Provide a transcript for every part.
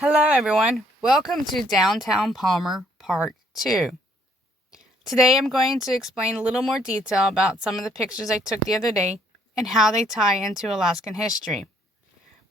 Hello, everyone. Welcome to Downtown Palmer Part 2. Today I'm going to explain a little more detail about some of the pictures I took the other day and how they tie into Alaskan history.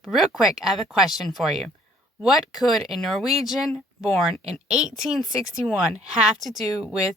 But real quick, I have a question for you. What could a Norwegian born in 1861 have to do with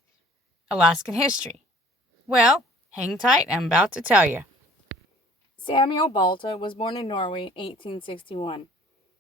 Alaskan history? Well, hang tight, I'm about to tell you. Samuel Balta was born in Norway in 1861.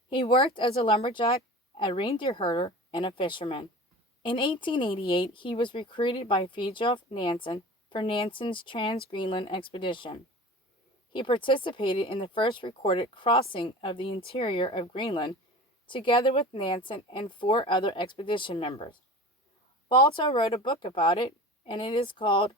He worked as a lumberjack, a reindeer herder, and a fisherman. In 1888, he was recruited by Fridtjof Nansen for Nansen's Trans-Greenland expedition. He participated in the first recorded crossing of the interior of Greenland, together with Nansen and 4 other expedition members. Balta wrote a book about it, and it is called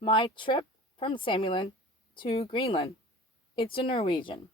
My Trip from Samuelen to Greenland. It's in Norwegian.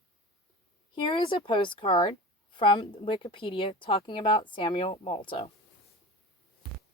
Here is a postcard from Wikipedia talking about Samuel Balto.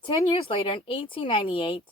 10 years later, in 1898,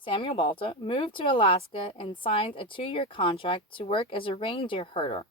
Samuel Balto, moved to Alaska and signed a 2-year contract to work as a reindeer herder.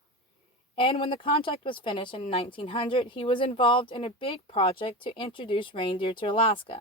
And when the contract was finished in 1900, he was involved in a big project to introduce reindeer to Alaska.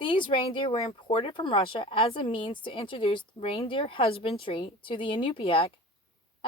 These reindeer were imported from Russia as a means to introduce reindeer husbandry to the Inupiaq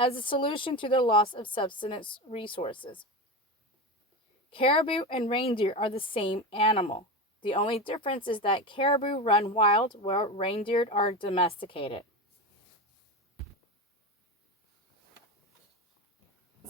as a solution to the loss of subsistence resources. Caribou and reindeer are the same animal. The only difference is that caribou run wild while reindeer are domesticated.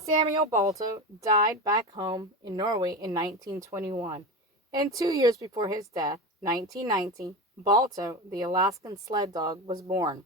Samuel Balto died back home in Norway in 1921, and 2 years before his death, 1919, Balto, the Alaskan sled dog, was born.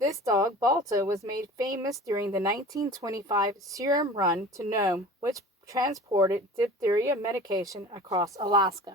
This dog, Balto, was made famous during the 1925 Serum Run to Nome, which transported diphtheria medication across Alaska.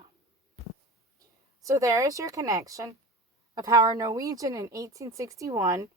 So there is your connection of how our Norwegian in 1861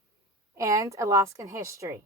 and Alaskan history.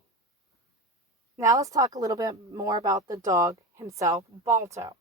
Now let's talk a little bit more about the dog himself, Balto.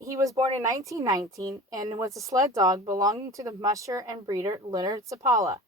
He was born in 1919 and was a sled dog belonging to the musher and breeder Leonard Seppala.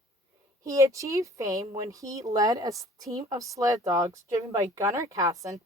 He achieved fame when he led a team of sled dogs driven by Gunnar Kaasen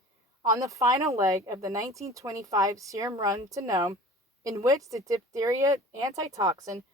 on the final leg of the 1925 Serum Run to Nome, in which the diphtheria antitoxin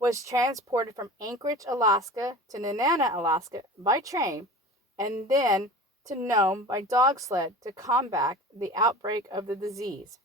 was transported from Anchorage, Alaska to Nenana, Alaska by train, and then to Nome by dog sled to combat the outbreak of the disease.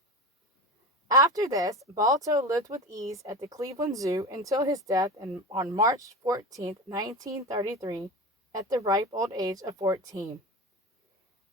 After this, Balto lived with ease at the Cleveland Zoo until his death on March 14, 1933, at the ripe old age of 14.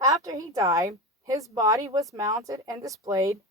After he died, his body was mounted and displayed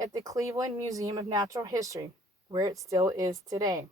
at the Cleveland Museum of Natural History, where it still is today.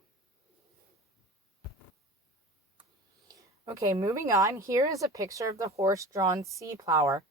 Okay, moving on, here is a picture of the horse-drawn seed plower.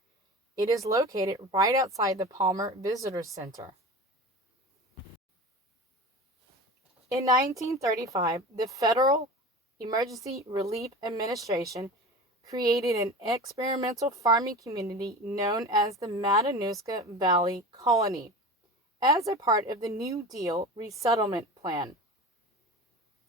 It is located right outside the Palmer Visitor Center. In 1935, the Federal Emergency Relief Administration created an experimental farming community known as the Matanuska Valley Colony as a part of the New Deal resettlement plan.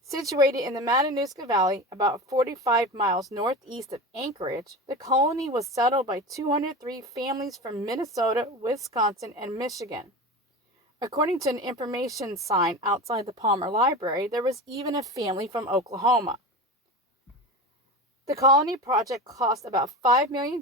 Situated in the Matanuska Valley, about 45 miles northeast of Anchorage, the colony was settled by 203 families from Minnesota, Wisconsin, and Michigan. According to an information sign outside the Palmer Library, there was even a family from Oklahoma. The colony project cost about $5 million,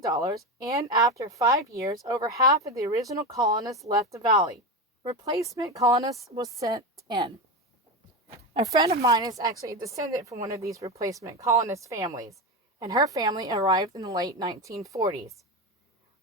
and after 5 years, over half of the original colonists left the valley. Replacement colonists was sent in. A friend of mine is actually a descendant from one of these replacement colonist families, and her family arrived in the late 1940s.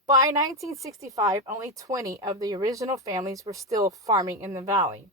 By 1965, only 20 of the original families were still farming in the valley.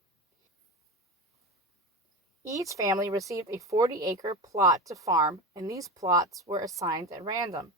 Each family received a 40-acre plot to farm, and these plots were assigned at random.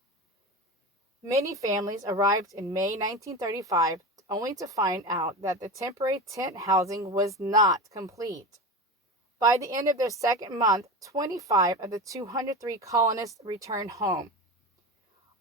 Many families arrived in May 1935, only to find out that the temporary tent housing was not complete. By the end of their second month, 25 of the 203 colonists returned home.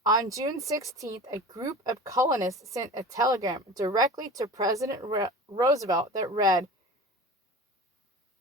On June 16th, a group of colonists sent a telegram directly to President Roosevelt that read,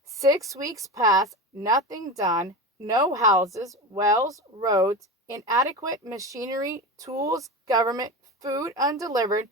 "6 weeks past, nothing done, no houses, wells, roads, inadequate machinery, tools, government, food undelivered,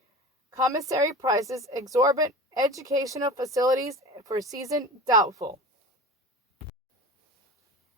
commissary prices exorbitant, educational facilities for season doubtful.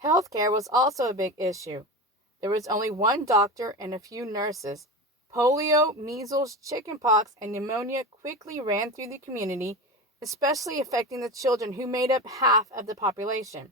Healthcare was also a big issue. There was only one doctor and a few nurses. Polio, measles, chickenpox, and pneumonia quickly ran through the community, especially affecting the children who made up half of the population.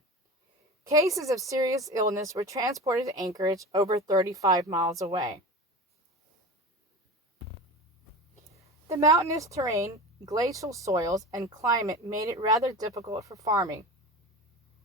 Cases of serious illness were transported to Anchorage, over 35 miles away. The mountainous terrain, glacial soils, and climate made it rather difficult for farming.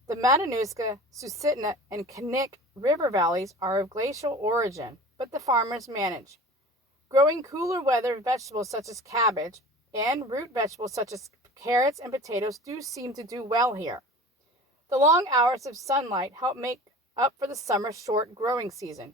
The Matanuska, Susitna, and Knik river valleys are of glacial origin, but the farmers manage. Growing cooler weather vegetables such as cabbage and root vegetables such as carrots and potatoes do seem to do well here. The long hours of sunlight help make up for the summer's short growing season.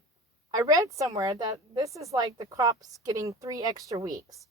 I read somewhere that this is like the crops getting 3 extra weeks.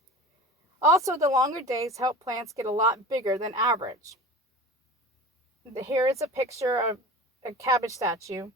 Also, the longer days help plants get a lot bigger than average. Here is a picture of a cabbage statue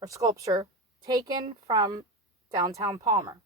or sculpture taken from downtown Palmer.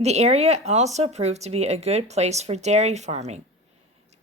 The area also proved to be a good place for dairy farming.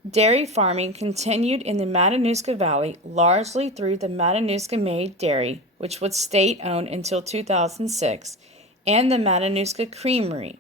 Dairy farming continued in the Matanuska Valley largely through the Matanuska-Maid Dairy, which was state-owned until 2006, and the Matanuska Creamery.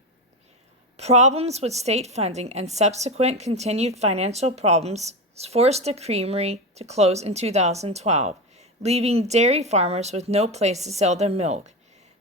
Problems with state funding and subsequent continued financial problems forced the creamery to close in 2012, leaving dairy farmers with no place to sell their milk.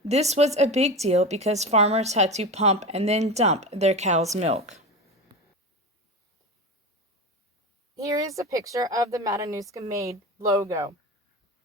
This was a big deal because farmers had to pump and then dump their cow's milk. Here is a picture of the Matanuska-Maid logo.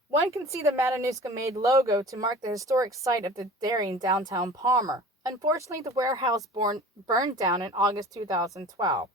One can see the Matanuska-Maid logo to mark the historic site of the dairy in downtown Palmer. Unfortunately, the warehouse burned down in August 2012.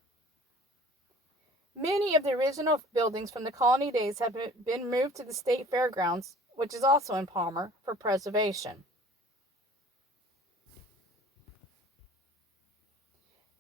Many of the original buildings from the colony days have been moved to the state fairgrounds, which is also in Palmer, for preservation.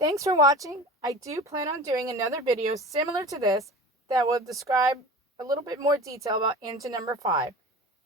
Thanks for watching. I do plan on doing another video similar to this that will describe a little bit more detail about engine number 5.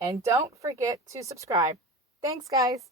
And don't forget to subscribe. Thanks, guys.